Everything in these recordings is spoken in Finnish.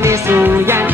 Jalkani suljen,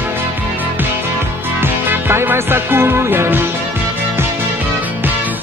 taivaissa kuljen.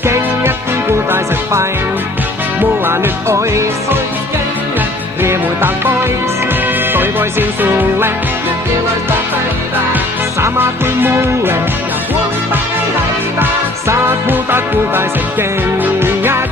Kengät kun kultaiset vain, mulla nyt ois. Riemuita pois, toivoisin sulle nyt iloista päivää. Sama kuin mulle, ja huolista ei häivää. Saat multa kultaiset kengät,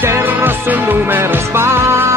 kerro sun numeros vaan.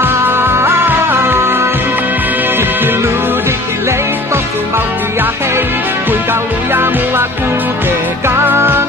Dikkiluu, dikkileitto, sun vauhtia hei, kuinka luja mulla kulkeekaan.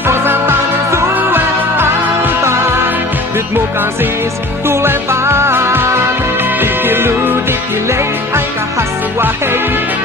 Osan tahdon sulle antaa, nyt mukaan siis tule vaan. Dikkiluu, dikkilei, aika hassua hei,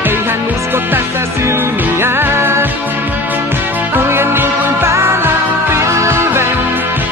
eihän usko tässä silmiään. Kuljen niin kuin päällä pilven,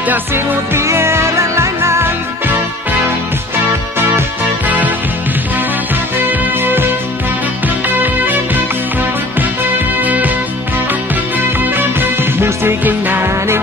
ja sinut vierelläin näen. Musiikin ääni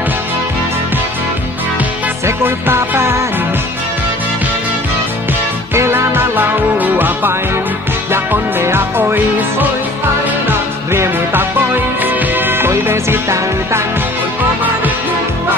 sekoittaa pääni. Elämä laulua vain, ja onnea ois. Aina riemuita pois, toiveesi täytän. On oma nyt mulla,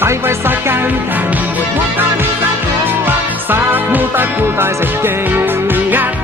taivaissa käytän. Voit mukaan niitä tulla. Saat multa kultaiset kengät,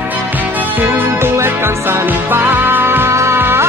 kun tulet kanssani vaan.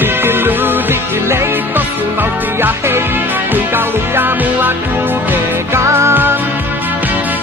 Dikkiluu, dikkileitto, sun vauhtia hei, kuinka luja mulla kulkeekaan.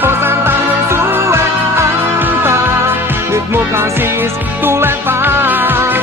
Osan tahdon sulle antaa, nyt mukaan siis tule vaan.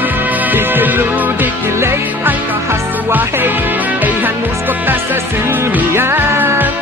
Dikkiluu, dikkilei, aika hassua hei, eihän usko tässä silmiään.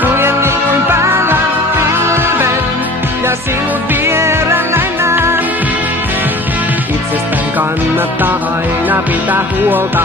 Kuljen niin kuin päällä pilven, ja sinut vierelläin näen. Itsestään kannattaa aina pitää huolta,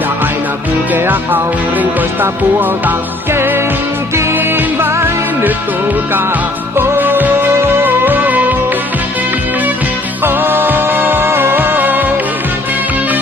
ja aina kulkea aurinkoista puolta. Kentiin vain nyt tulkaa,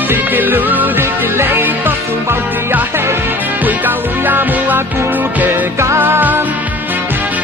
Dikkiluu, dikkileitto, sun vauhtia hei, kuinka luja mulla kulkeekaan.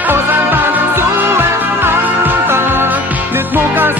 Osan tahdon sulle antaa, nyt mukaan